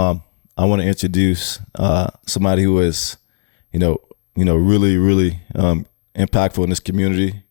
I want to introduce somebody who is, really impactful in this community,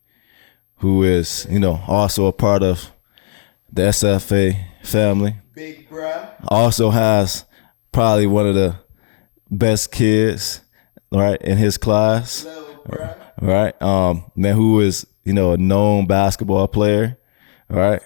who is, also a part of the SFA family. Big bruh. Also has probably one of the best kids, right, in his class, Little bruh. right? Man, who is, a known basketball player, right?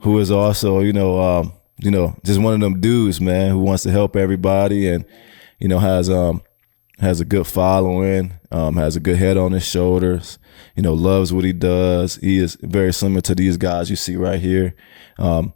Who is also, just one of them dudes, man, who wants to help everybody and, has a good following, has a good head on his shoulders, loves what he does. He is very similar to these guys you see right here. So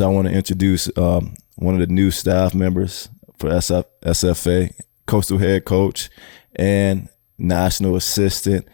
I want to introduce one of the new staff members for SFA, coastal head coach and national assistant,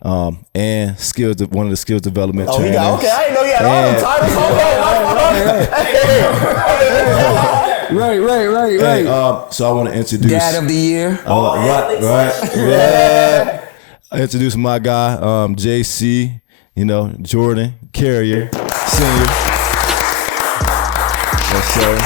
and one of the skills development trainers. Okay, I didn't know he had all the titles. Right. So I want to introduce Dad of the year. right. Yeah. I introduce my guy, JC, Jordan Carrier, Senior. Yes, sir.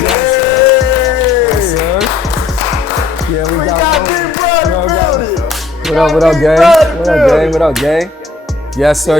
Yes, sir. Yeah, We got Big Brother building. What up, gang? Yes, sir.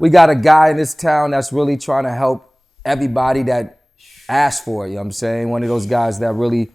We got a guy in this town that's really trying to help everybody that asks for it. You know what I'm saying? One of those guys that really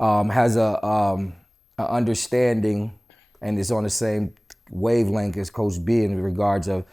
has a understanding and is on the same wavelength as Coach B in regards of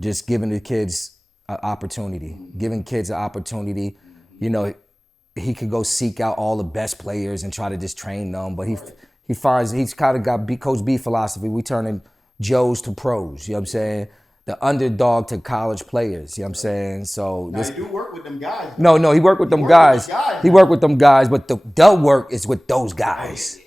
just giving the kids an opportunity. Giving kids an opportunity. He could go seek out all the best players and try to just train them, but he finds he's kind of got Coach B philosophy. We turning Joes to pros. You know what I'm saying? The underdog to college players. You know what I'm saying? So Now, you do work with them guys. No, he worked with them guys. He worked with them guys, but the work is with those guys.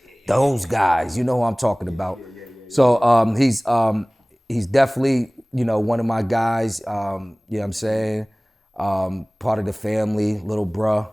Those guys, you know who I'm talking about. So he's definitely, one of my guys, you know what I'm saying? Part of the family, little bruh.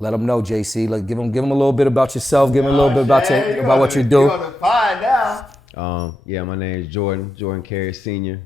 Let them know, JC. Give them a little bit about yourself. Give them a little bit about what you do. You're on the pod now. My name is Jordan Carey Sr.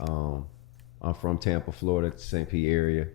I'm from Tampa, Florida, St. Pete area.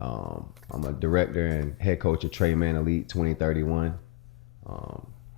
I'm a director and head coach of Trey Man Elite 2031.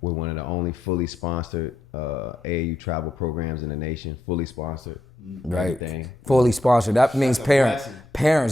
We're one of the only fully sponsored AAU travel programs in the nation, fully sponsored. Right. Everything. Fully sponsored. That means parents.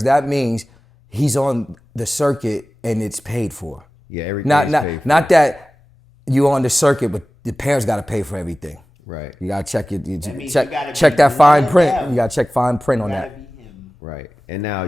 That means he's on the circuit and it's paid for. Yeah, everything's paid for. Not that you on the circuit, but the parents got to pay for everything. Right. You gotta check it. means you gotta Check be that fine one of print. them. You gotta check fine print on Gotta that. be him. Right. And now,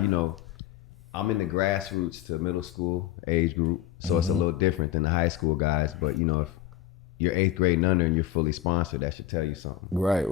I'm in the grassroots to middle school age group, so it's a little different than the high school guys. But, if you're 8th grade and under and you're fully sponsored, that should tell you something. Right.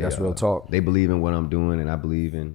That's real talk. They believe in what I'm doing, and I believe in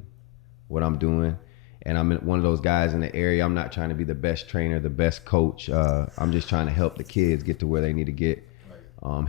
what I'm doing. And I'm one of those guys in the area. I'm not trying to be the best trainer, the best coach. I'm just trying to help the kids get to where they need to get.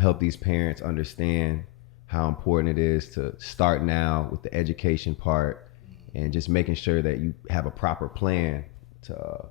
Help these parents understand how important it is to start now with the education part and just making sure that you have a proper plan to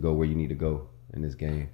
go where you need to go in this game.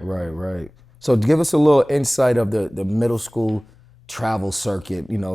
Right. So give us a little insight of the middle school travel circuit, and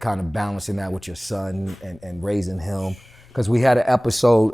kind of balancing that with your son and raising him. Because we had an episode,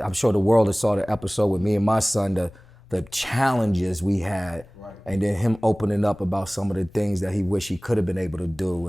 I'm sure the world has saw the episode with me and my son, the challenges we had, and then him opening up about some of the things that he wish he could have been able to do.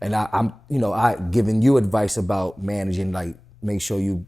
And I'm giving you advice about managing, like, make sure you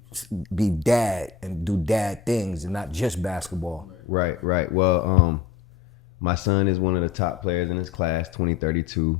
be dad and do dad things and not just basketball. Right. Well, my son is one of the top players in his class, 2032.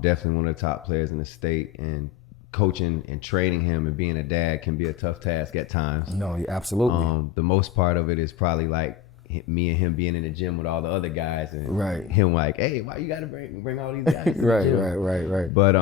Definitely one of the top players in the state, and coaching and training him and being a dad can be a tough task at times. No, absolutely. The most part of it is probably like me and him being in the gym with all the other guys, and Right. him like, hey, why you gotta bring all these guys to the Right, gym? right. But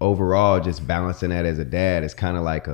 overall, just balancing that as a dad is kind of like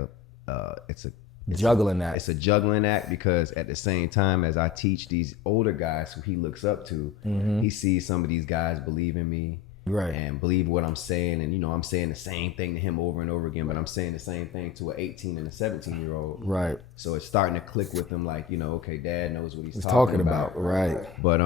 it's Juggling that. It's a juggling act, because at the same time as I teach these older guys who he looks up to, he sees some of these guys believe in me. Right. And believe what I'm saying, and I'm saying the same thing to him over and over again, but I'm saying the same thing to an 18 and a 17-year-old. Right. So it's starting to click with them, like, okay, dad knows what he's talking about. Right. But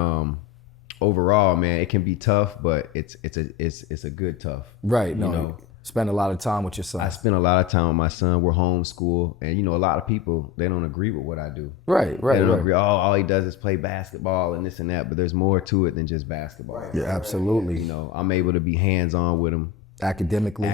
overall, man, it can be tough, but it's a good tough. Right. You No. know? spend a lot of time with your son. I spend a lot of time with my son. We're homeschooled, and a lot of people, they don't agree with what I do. Right. They don't agree. Oh, all he does is play basketball and this and that, but there's more to it than just basketball. Yeah, absolutely. I'm able to be hands-on with him. Academically.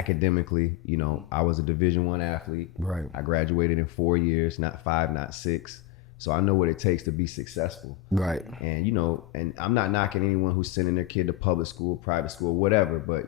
I was a Division I athlete. Right. I graduated in 4 years, not 5, not 6. So I know what it takes to be successful. Right. And and I'm not knocking anyone who's sending their kid to public school, private school, whatever, but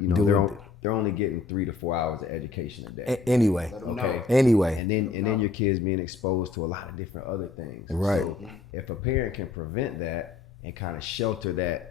they're only getting 3 to 4 hours of education a day. Anyway. Okay. Anyway. And then your kid's being exposed to a lot of different other things. Right. So if a parent can prevent that and kind of shelter that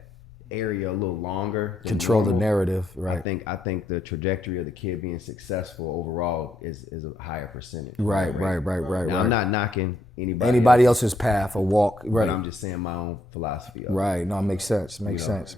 area a little longer, Control the narrative, right? I think the trajectory of the kid being successful overall is a higher percentage. Right. Now, I'm not knocking anybody else's path or walk, right? But I'm just saying my own philosophy of it. Right. No, it makes sense. Makes sense.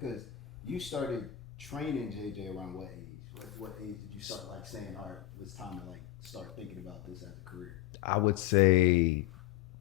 Because you started training JJ around what age? What age did you start saying, all right, it's time to start thinking about this as a career? I would say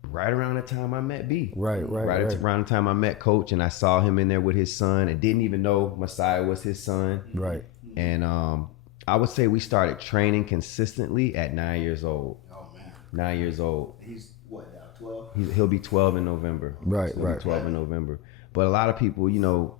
right around the time I met B. Right. Around the time I met Coach, and I saw him in there with his son, and didn't even know Messiah was his son. Right. And I would say we started training consistently at 9 years old. Oh man. 9 years old. He's what now? 12. He'll be 12 in November. Right. He'll be 12 in November. But a lot of people,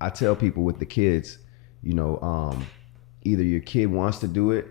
I tell people with the kids, either your kid wants to do it,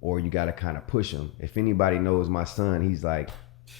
or you got to kind of push them. If anybody knows my son, he's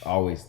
always,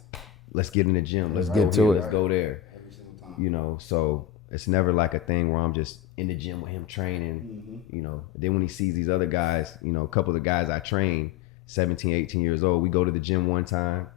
let's get in the gym. Let's get to it. Let's go there. Every single time. So it's never like a thing where I'm just in the gym with him training, Then when he sees these other guys, a couple of the guys I train, 17, 18 years old, we go to the gym one time,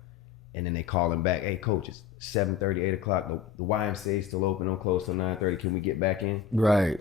and then they call him back. Hey, coach, it's 7:30, 8 o'clock. The YMCA is still open. Don't close till 9:30. Can we get back in? Right.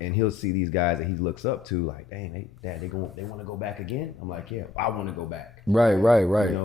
And he'll see these guys that he looks up to, like, dang, they want to go back again. I'm like, yeah, I want to go back. Right.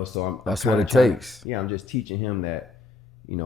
So That's I'm what it kinda takes. I'm just teaching him that,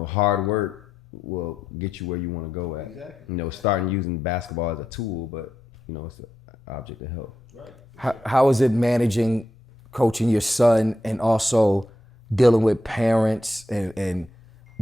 hard work will get you where you want to go at. Exactly. Starting using basketball as a tool, but it's an object of help. Right. How is it managing, coaching your son, and also dealing with parents and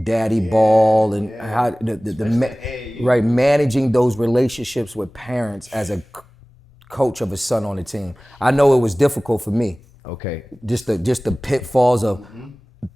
daddy ball and how managing those relationships with parents as a coach of a son on the team? I know it was difficult for me. Okay. Just the pitfalls of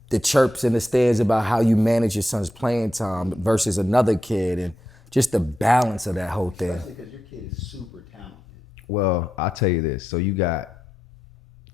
the chirps in the stands about how you manage your son's playing time versus another kid, and just the balance of that whole thing. Especially because your kid is super talented. Well, I'll tell you this. So you got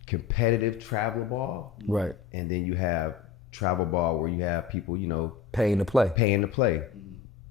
competitive travel ball, Right. and then you have travel ball where you have people, Paying to play. paying to play.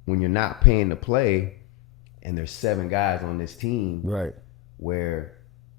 When you're not paying to play, and there's 7 guys on this team, Right. where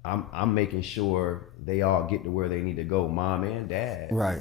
I'm making sure they all get to where they need to go, mom and dad. Right.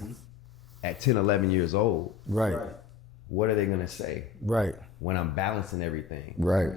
At 10, 11 years old, Right. what are they gonna say Right. when I'm balancing everything? Right.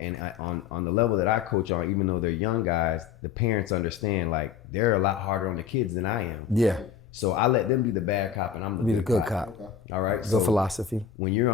And on the level that I coach on, even though they're young guys, the parents understand they're a lot harder on the kids than I am. Yeah. So I let them be the bad cop, and I'm Be the the good cop. All right. Good So philosophy. when you're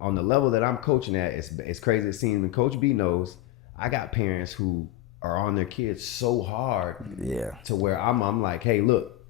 on the level that I'm coaching at, it's crazy. It seems, when Coach B knows, I got parents who are on their kids so hard, Yeah. to where I'm like, hey, look,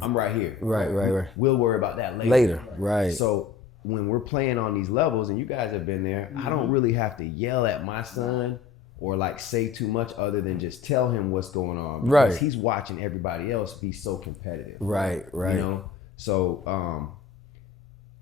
I'm right here. Right. We'll worry about that later. Later. Right. So when we're playing on these levels, and you guys have been there, I don't really have to yell at my son or say too much other than just tell him what's going on. Because Right. he's watching everybody else be so competitive. Right. So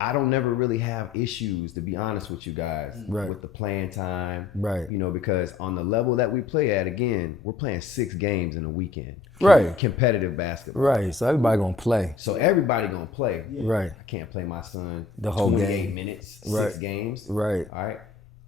I don't never really have issues, to be honest with you guys, Right. with the playing time. Right. Because on the level that we play at, again, we're playing 6 games in a weekend. Right. Competitive basketball. Right. So everybody gonna play. So everybody gonna play. Right. I can't play my son The whole 28 game. minutes, Right. 6 games. Right. All right.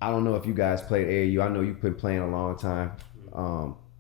I don't know if you guys played AAU. I know you've been playing a long time.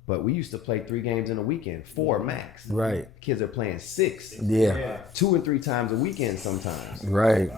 But we used to play 3 games in a weekend, 4 max. Right. Kids are playing 6. Yeah. 2 and 3 times a weekend sometimes. Right.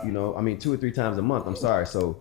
2 or 3 times a month. I'm sorry. So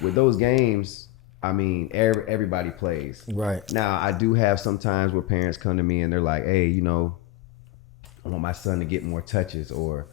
with those games, everybody plays. Right. Now, I do have some times where parents come to me and they're like, hey, I want my son to get more touches, or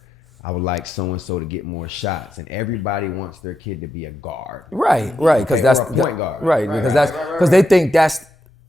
I would like so-and-so to get more shots. And everybody wants their kid to be a guard. Right. Because Okay, that's or a point guard. Right. Because they think that's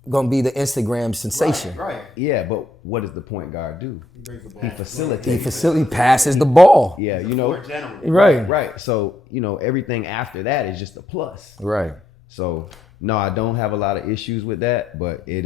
gonna be the Instagram sensation. Right. Yeah, but what does the point guard do? He He facilitates. passes the ball. Yeah, More generally. Right. Right. So, everything after that is just a plus. Right. So, No, I don't have a lot of issues with that, but it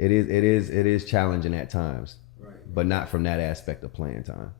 is challenging at times. Right. But not from that aspect of playing time.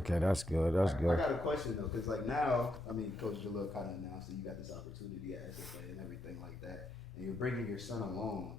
Okay, that's good. That's I good. got a question though, because like now, I mean, Coach Jalil kind of announced that you got this opportunity at SFA and everything like that, and you're bringing your son along.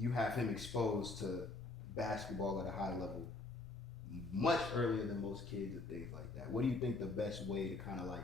You have him exposed to basketball at a high level much earlier than most kids and things like that. What do you think the best way to kind of like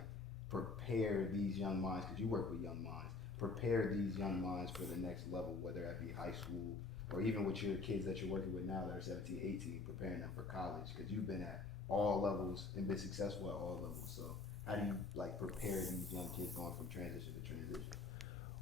prepare these young minds, because you work with young minds, prepare these young minds for the next level, whether that be high school or even with your kids that you're working with now that are 17, 18, preparing them for college, because you've been at all levels and been successful at all levels. So how do you like prepare these young kids going from transition to transition?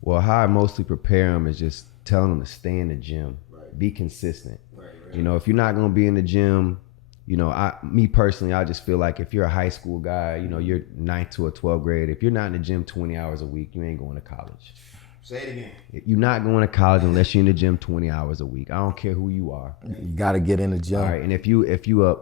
Well, how I mostly prepare them is just telling them to stay in the gym, Right. be consistent. Right. You know, if you're not gonna be in the gym, you know, me personally, I just feel like if you're a high school guy, you know, you're 9th to a 12th grade. If you're not in the gym 20 hours a week, you ain't going to college. Say it again. You're not going to college unless you're in the gym 20 hours a week. I don't care who you are. You got to get in the gym. All right, and if you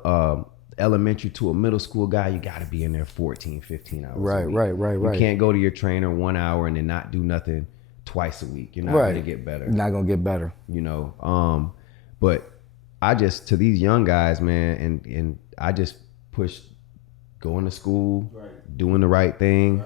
a elementary to a middle school guy, you got to be in there 14, 15 hours. Right, a week. right. You can't go to your trainer 1 hour and then not do nothing twice a week. You're not Right. going to get better. You're not gonna get better. You know, but I just, to these young guys, man, and I just push going to school, Right. doing the right thing,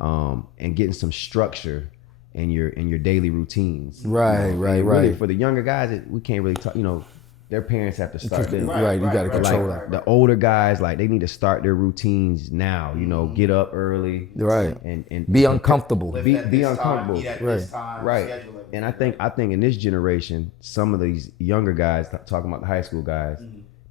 Right. and getting some structure in your daily routines. Right, And right, really, right. for the younger guys, we can't really talk. You know, their parents have to start them. Right, you got to right, control right, that. The older guys, like, they need to start their routines now. You know, get up early, Right. and Be uncomfortable. Lift Be at this uncomfortable. Time, eat at Right. this time, Right. schedule everything. And I think in this generation, some of these younger guys, talking about the high school guys,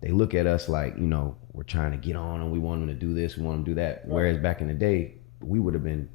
they look at us like, you know, we're trying to get on and we want them to do this, we want them to do that. Whereas back in the day, we would have been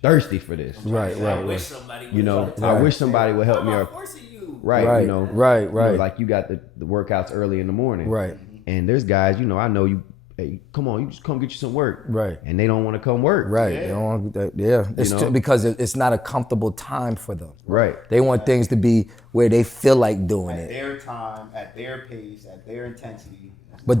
thirsty for this. Right, I right, wish right. somebody would You know, try to I talk. wish somebody would help I'm me. not Or, forcing you. right, Right, you know, right, you know, right. like you got the workouts early in the morning. Right. And there's guys, you know, I know you, hey, come on, you just come get you some work. Right. And they don't want to come work. Right. They don't want that. Yeah. It's know? because it's not a comfortable time for them. Right. They want things to be where they feel like doing At it. their time, at their pace, at their intensity. But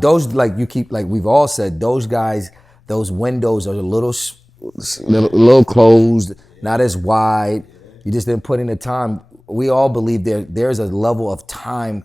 those, like you keep, like we've all said, those guys, those windows are a little closed, not as wide. You just didn't put in the time. We all believe there's a level of time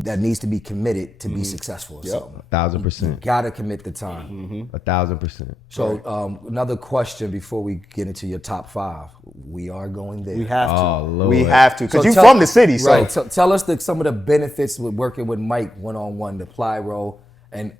that needs to be committed to be successful. So 1,000%. gotta commit the time. 1,000%. So another question before we get into your top 5. We are going there. We have to. Oh, Lord. We have to. Because So you're tell- from the city, so. right. So tell us some of the benefits with working with Mike one-on-one, the Plyro, and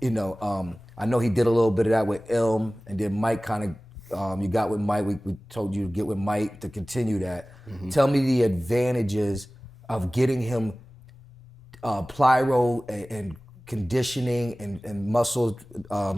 you know, I know he did a little bit of that with Ilm, and then Mike kind of, you got with Mike. We told you to get with Mike to continue that. Tell me the advantages of getting him Plyro and conditioning and muscle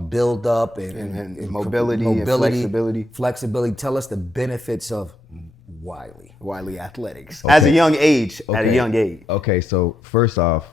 build up and mobility and flexibility. Flexibility. Tell us the benefits of Wiley Athletics. Okay. As a young age. At a Okay. young age. Okay, so first off,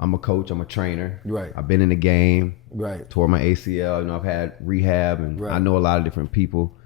I'm a coach. I'm a trainer. Right. I've been in the game. Right. Tore my ACL. You know, I've had rehab, and Right. I know a lot of different people.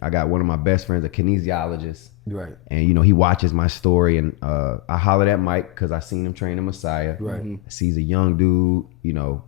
I got one of my best friends, a kinesiologist, Right. and you know he watches my story, and I hollered at Mike because I seen him train in Messiah. Right. I see he's a young dude, you know,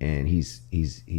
and he's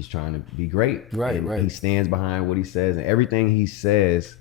trying to be great. Right, And right. He stands behind what he says, and everything he says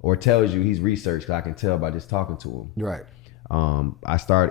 or tells you, he's researched. I can tell by just talking to him. Right.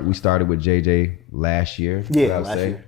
We started with JJ last year. Yeah, what I would last say. year.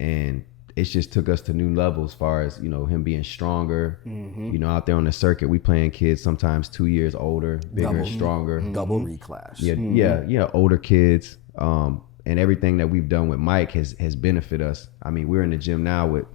And it just took us to new levels as far as, you know, him being stronger. You know, out there on the circuit, we playing kids sometimes 2 years older, bigger, and stronger. Double reclass. Yeah, older kids. And everything that we've done with Mike has benefited us. I mean, we're in the gym now with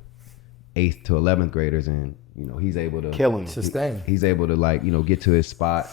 8th to 11th graders, and you know, he's able to Killing. Sustain. He's able to, like, you know, get to his spot.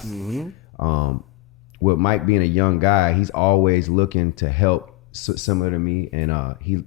With Mike being a young guy, he's always looking to help, similar to me, and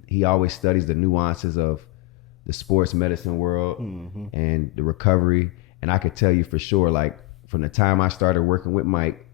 he always studies the nuances of the sports medicine world and the recovery. And I could tell you for sure, like, from the time I started working with Mike,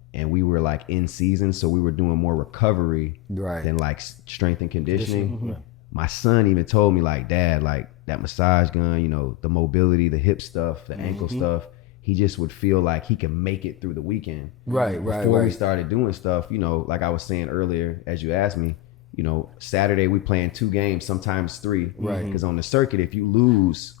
and we were like in season, so we were doing more recovery Right. than like strength and conditioning. My son even told me, like, Dad, like that massage gun, you know, the mobility, the hip stuff, the ankle stuff, he just would feel like he could make it through the weekend. Right. Before we Right. started doing stuff, you know, like I was saying earlier, as you asked me, you know, Saturday we playing 2 games, sometimes 3. Right. Because on the circuit, if you lose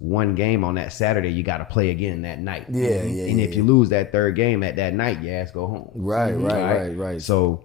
1 game on that Saturday, you got to play again that night. Yeah, And if you lose that 3rd game at that night, your ass go home. Right. So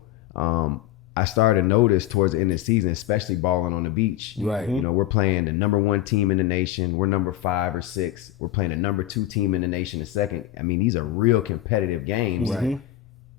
I started to notice towards the end of the season, especially balling on the beach. Right. You know, we're playing the number 1 team in the nation. We're number 5 or 6. We're playing the number 2 team in the nation the second. I mean, these are real competitive games. Right.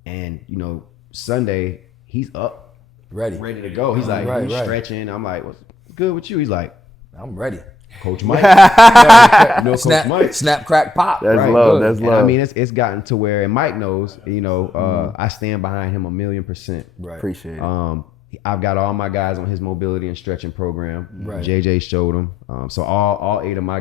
And, you know, Sunday, he's up. Ready. Ready to go. He's like, Right, he's right. stretching. I'm like, what's good with you? He's like, I'm ready. Coach Mike. You know, Coach Mike. Snap, crack, pop. That's Right, love. good. That's And love. I mean, it's gotten to where, and Mike knows, you know, I stand behind him 1,000,000%. Right. Appreciate it. I've got all my guys on his mobility and stretching program. Right. JJ showed them. So all 8 of my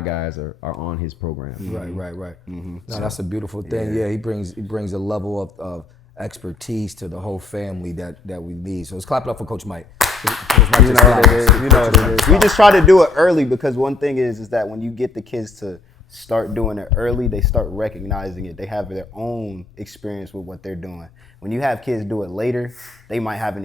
guys are on his program. Right. No, that's a beautiful thing. Yeah, he brings a level of expertise to the whole family that we need. So let's clap it up for Coach Mike. Coach Mike You know what it is. You know what it is. We just try to do it early because one thing is that when you get the kids to start doing it early, they start recognizing it. They have their own experience with what they're doing. When you have kids do it later, they might have an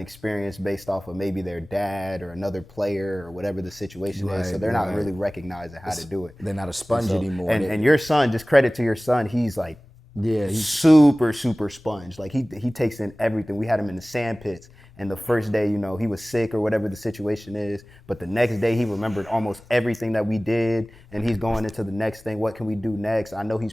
experience based off of maybe their dad or another player or whatever the situation is. So they're not really recognizing how to do it. They're not a sponge anymore. And your son, just credit to your son, he's like he's super sponge. Like he takes in everything. We had him in the sand pits, and the first day, you know, he was sick or whatever the situation is, but the next day he remembered almost everything that we did, and he's going into the next thing. What can we do next? I know he's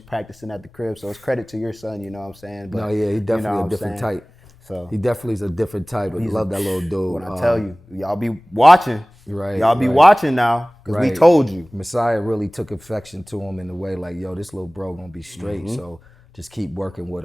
practicing at the crib, so it's credit to your son, you know what I'm saying? But, no, yeah, he definitely you know what a I'm different saying? type. So He definitely is a different type. I love that little dude. when I tell you, y'all be watching. Right, Y'all be right. watching now, because we Right. told you. Messiah really took affection to him in a way like, yo, this little bro gonna be straight. So just keep working with him.